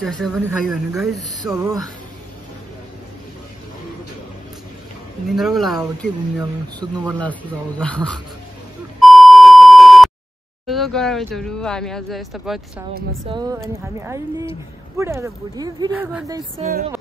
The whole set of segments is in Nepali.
चिया पनि खायो भने गाइस अब निन्द्रा पो लाग्यो के घुम्ने अब सुत्नु पर्ला जस्तो आउँछ हेलो गाइजहरु हामी आज यस्तो बर्तसामा छौं अनि हामी अहिले बुढा र बुढी भिडियो गर्दैछौं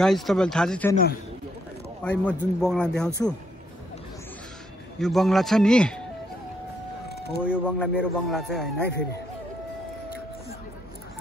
गाइस तपाईलाई थाहा छैन अहिले म जुन बंगला देखाउँछु यो बंगला छ नि हो यो बंगला मेरो बंगला चाहिँ हैन है फेरि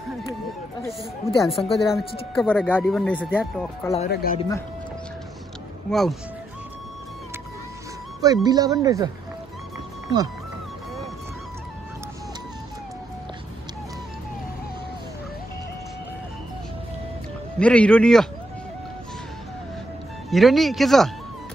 उता हामी शंकरदेवमा चिटिक्क परे गाडी पनि रहेछ त्यहाँ टक्क लगाएर गाडीमा वाउ ओइ बिला पनि रहेछ मेरो हिरोनी यो हिरोनी के छ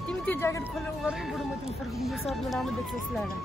तिमी त्यो ज्याकेट खोल्नु गर्नु बुढो म तिमी फर्किन्छ सर्टमा राम्रो देख्छ जस्तो लाग्यो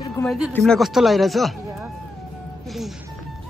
फेरि घुमाइदिए तिमीलाई कस्तो लागिरहेछ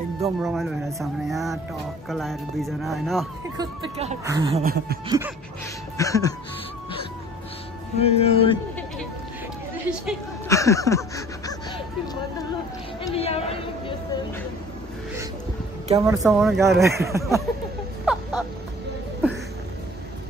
एकदम रमाइलो भइरहेछ हाम्रो यहाँ टक्क लाएर दुई जना हैन कस्तो काट क्यामेरा समाउन गाह्रो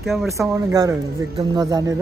क्यामेरा समाउन गाह्रो हुन्छ एकदम नजानेर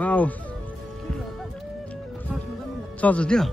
वाउ चर्च थियो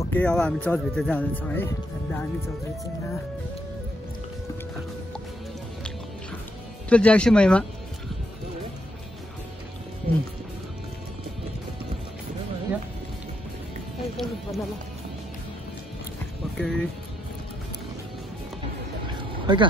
ओके अब हामी चर्च भित्र जाँदैछौँ है दामी चर्च रहेछ यहाँ त्यो ज्याक्सी महिमा ओके हैका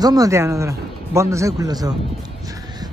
जाउँ न त्यहाँ नत्र बन्द छ खुल्ला छ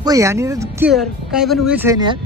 ओ यहाँनिर के यार काहीँ पनि उयो छैन यार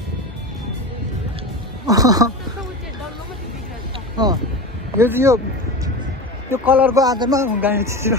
यो कलरको आधारमा गाडी छिटो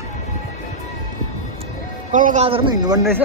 कलरको आधारमा हिँड्नुपर्ने रहेछ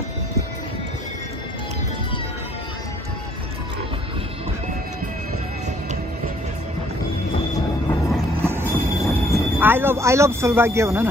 आई लभ सौभाग्य भन न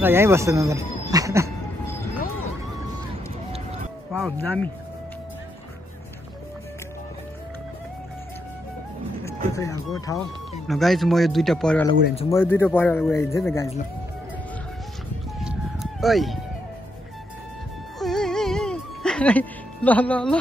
ल यहीँ बस्छ न वाउ दामी यस्तो छ यहाँको ठाउँ गाइज म यो दुईटा परिवारलाई उडाइदिन्छु म यो दुईटा परिवारलाई उडाइदिन्छु नि गाइज ल ओइ ल ल ल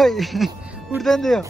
ओइ उड्दैन यो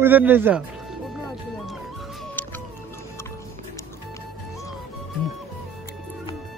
उड्दैन रहेछ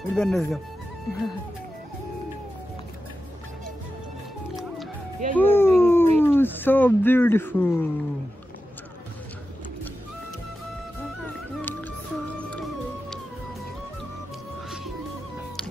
उड्दैन रहेछ so beautiful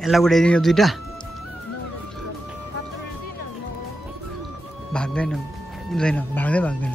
यसलाई उडाइदियो यो दुईटा भाग्दैन उड्दैन भाग्दैन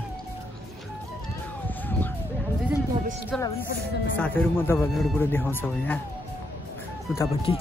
साथीहरू म तपाईँहरूलाई एउटा कुरो देखाउँछु यहाँ उतापट्टि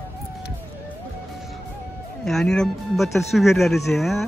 यहाँनिर बच्चा सुबेर रहेछ यहाँ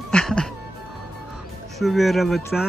सुबेर बच्चा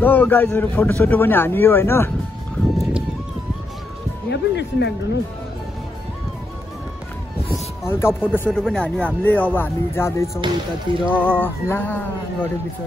ल गाइजहरू फोटोसोटो पनि हानियो होइन हल्का फोटोसोटो पनि हान्यो हामीले अब हामी जाँदैछौँ यतातिर ला गऱ्यो बिचरा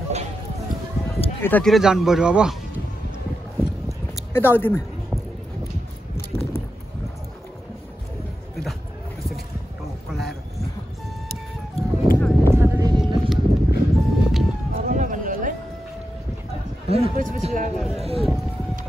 यतातिर जानु पर्यो अब यता आऊ तिमी यता यसरी टक्क लाएर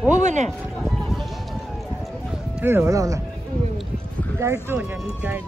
हो भने होला गाइड त हो नि गाइड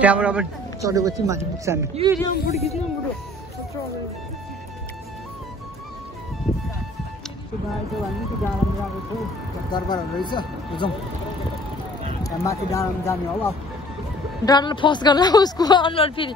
त्यहाँबाट अब चढेपछि माथि पुग्छ हामी दरबारहरू रहेछ जाउँ त्यहाँ माथि डाँडामा जाने हो अब डाँडालाई फस गर्ला उसको अनुहार फेरि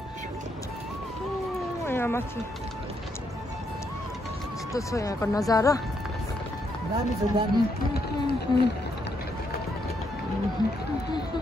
यहाँ माथि यस्तो छ यहाँको नजारा दामी छ दामी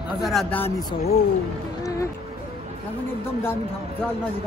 नजारा दामी छ हो यहाँ पनि एकदम दामी ठाउँ छ अलि नजिक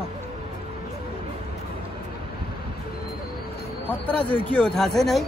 खतरा चाहिँ के हो थाहा छैन है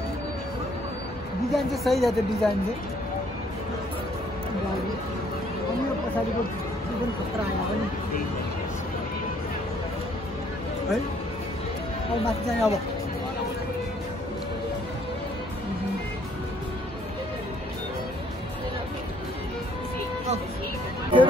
डिजाइन चाहिँ सही छ त्यो डिजाइन चाहिँ अनि यो पछाडिको पनि खतरा आयो पनि है अब माथि चाहिँ अब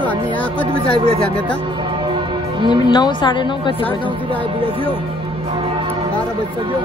हामी यहाँ कति बजी आइपुगेको थियो हामी त 9 साढे 9 कति 9:30 आइपुगेको थियो 12 बजिसक्यो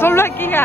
Slovakia.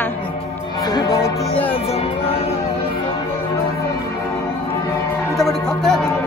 उतापट्टि खतरा हामी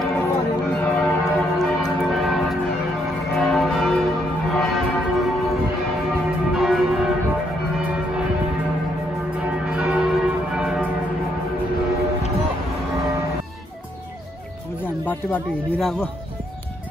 बाटो हिँडिरहेको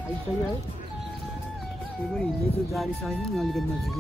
आइसक्यो है त्यो पनि हिँड्दैछु गाडी सही नि अलिकति नजिक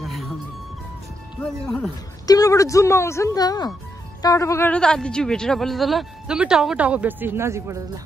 तिम्रोबाट जुम आउँछ नि त टाढोबाट गएर त आधी जिउ भेटेर बोले त ल जम्मै टाउको भेट्छ नजिकबाट ल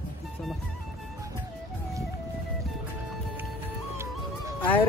आएर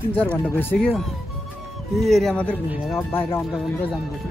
3-4 घन्टा भइसक्यो यही एरिया मात्रै घुमेर अब बाहिर अन्त जानुपर्छ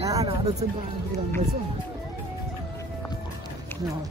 जानुपर्छ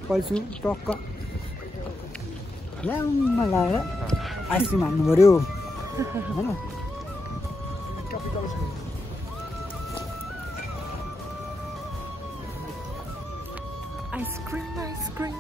पैसा टक्क ल्याउमा लगाएर आइसक्रिम हान्नु पऱ्यो होइन Ice cream.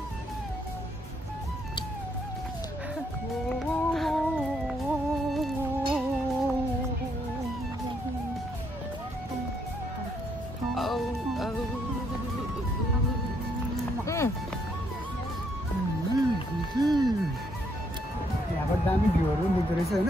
यहाँबाट दामी भ्यूहरू देख्दो रहेछ होइन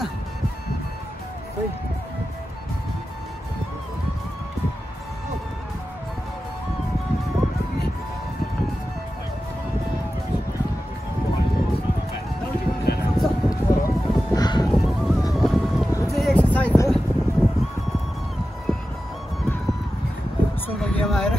सोनालियामा आएर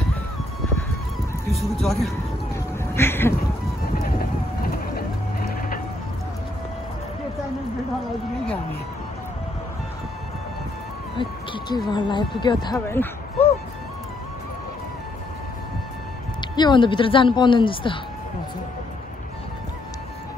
दिउँसोको जग्यो के घर आइपुग्यो थाहा भएन योभन्दा भित्र जानु पाउँदैन जस्तो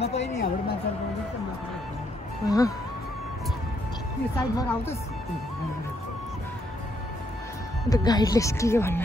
नपाइने यहाँबाट मान्छे साइडबाट आउँदैछ अन्त गाइडले के भन्न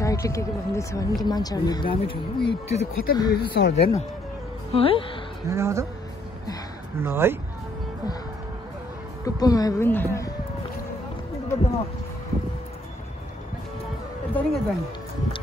गाइडले के भन्दैछ भने कि मान्छेहरूले दामी ठुलो त्यो त खतरा रहेछ सर्दैन है त ल है टुप्पोमा आइपुग्यो नि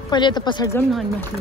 पहिले त पछाडि जाउँ न अनि माथि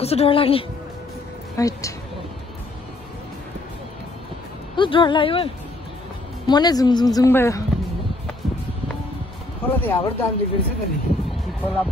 कस्तो डर लाग्ने हाइट कस्तो डर लाग्यो मनै झुङ भयो खोला त यहाँबाट दाम देख्दो रहेछ त नि खोला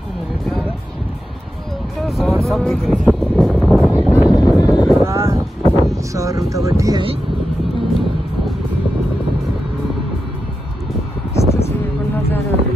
सहर सब देख्दो रहेछ सहर उतापट्टि है यस्तो छ यहाँको नजाराहरू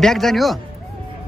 ब्याग जाने हो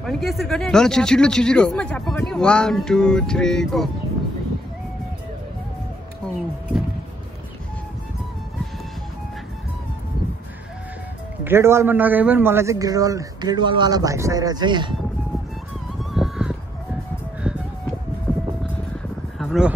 अनि के यसरी गर्ने ल छिटो 1 2 3 गो ग्रेड वालमा नगए पनि मलाई चाहिँ ग्रेड वालवाला भाइ चाहिरहेको छ यहाँ हाम्रो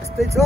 यस्तै छ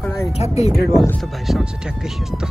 टक्कै ठ्याक्कै ग्रेड वाल जस्तो भाइसँग छ ठ्याक्कै यस्तो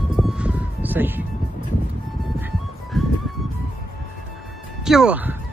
सही के हो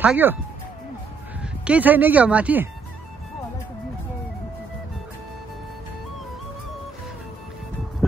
थाक्यो केही छैन क्या माथि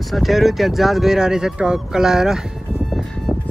साथीहरू त्यहाँ जहाज गइरहेको रहेछ टक्क लाएर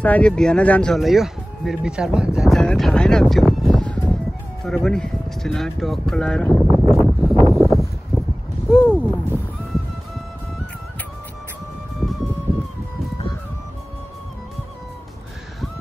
सायद यो भियना जान्छ होला यो मेरो विचारमा जान्छ थाहा छैन अब त्यो तर पनि यस्तो लाग्यो टक्क लाएर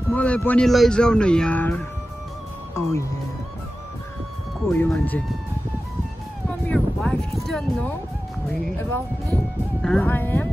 मलाई पनि लैजाऊ न यार औ यार को यो मान्छे I'm your wife, you don't know about me? Who I am?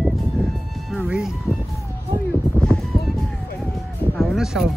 Oui. How you? आउनुहोस् अब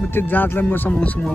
म त्यो जातलाई म समाउँछु म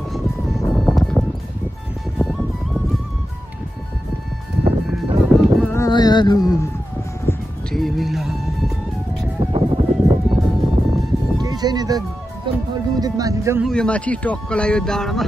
केही छैन त एकदम फर्किउँ त्यो माथि जाउँ उयो माथि टक्क लाग्यो डाँडामा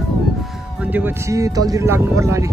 अनि त्यो पछि तलतिर लाग्नु पर्ला नि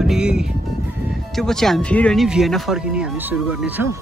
अनि त्यो पछि हामी फेरि अनि भियना फर्किने हामी सुरु गर्नेछौँ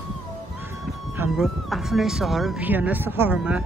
हाम्रो आफ्नै सहर भियना सहरमा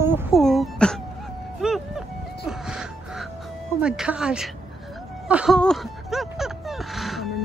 ओहो ओ माय गॉड हाम्रो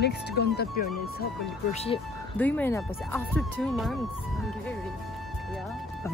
नेक्स्ट गन्तव्य हुनेछ भोलि पर्सि 2 महिनापछि आफ्टर 2 months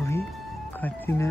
है कतिना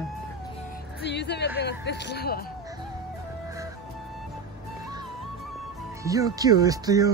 यो के हो यस्तो यो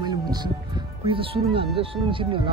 मैले बुझ्छु उयो त सुरुङ हामी त सुरुङ छिर्ने होला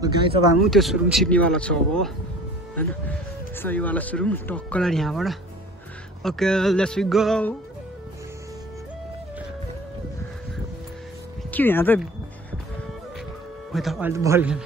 अब गाई त भाङु त्यो सुरुङ छिर्नेवाला छ अब होइन सहीवाला सुरुङ टक्कला यहाँबाट ओके लेट्स वी गो के यहाँ त मैले त अहिले त बोल्दैन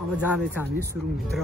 अब जाँदैछ हामी सुरुङभित्र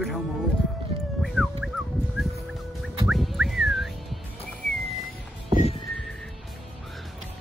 यो ठाउँमा हो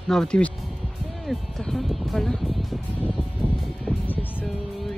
नभए तिमी होला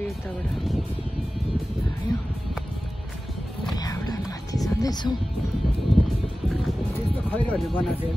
यताबाट यहाँबाट माथि जाँदैछौँ त्यस्तो खैरोहरूले बनाएको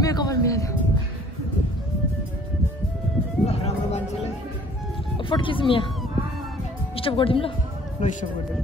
मेरो कपाल मिलेन राम्रो मान्छेलाई फर्किस मिया स्टप गरिदिउँ ल स्टप गरिदिउँ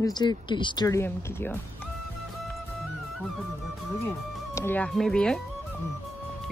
यो चाहिँ के स्टेडियम के हो या मेबी है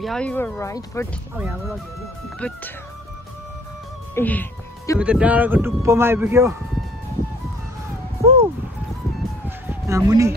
या यु आर राइट बट तिमी त डाँडाको टुप्पोमा आइपुग्यो मुनि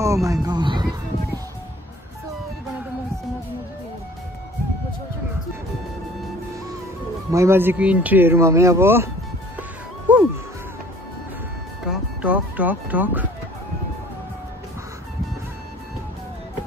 ओ माय गॉड महिमाजीको इन्ट्री हेरौँ हामी अब टक टक टक टक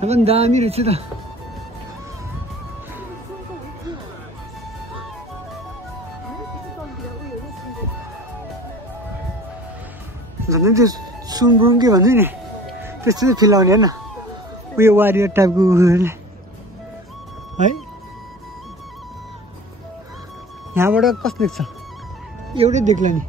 अब दामी रहेछ त झन् त्यो सुनबुङ के भन्छ नि त्यस्तो चाहिँ फिल आउने होइन उयो वारियर टाइपको है यहाँबाट कस्तो देख्छ एउटै देख्ला नि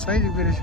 सही देख्दो रहेछ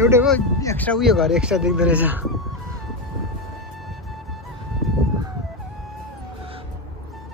एउटै हो एक्स्ट्रा उयो घर एक्स्ट्रा देख्दो रहेछ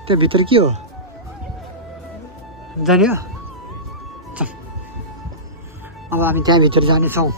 त्यहाँभित्र के हो जाने हो अब हामी त्यहाँभित्र जानेछौँ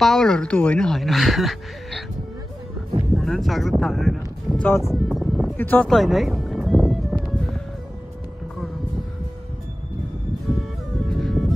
पावलहरू त होइन होइन हुन पनि सक्छ थाहा छैन चर्च यो चर्च त होइन है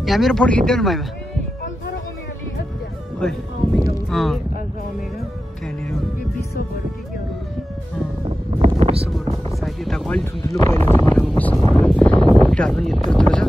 यहाँ मेरो फोटो खिच्दैन भाइमा त्यहाँनिर विश्वहरू सायद यताको अलिक ठुल्ठुलो पहिला जमानाको विश्वहरू खुट्टाहरू पनि यत्रो यत्रो छ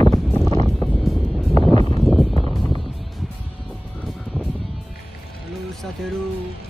हेलो साथीहरू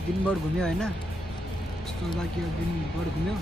दिनभर घुम्यो होइन यस्तो बाँकी दिनभर घुम्यो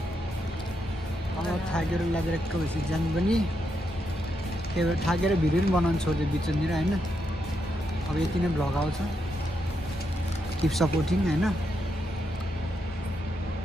अब थाकेर लागेर भएपछि जानु पनि त्यही भएर थाकेर भिडियो पनि बनाउनु छोड्यो बिचतिर होइन अब यति नै भ्लग आउँछ किप सपोर्टिङ होइन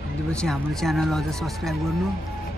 भनेपछि हाम्रो च्यानल अझ सब्सक्राइब गर्नु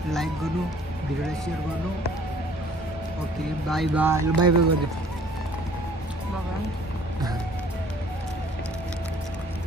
लाइक गर्नु भिडियोलाई सेयर गर्नु okay by by by by गरिदियो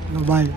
ल बाई ल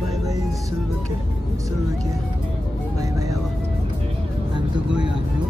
बाई बाई सुल्बके बाई बाई अब हामी त गयो हाम्रो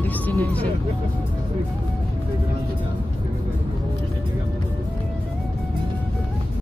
डेस्टिनेसन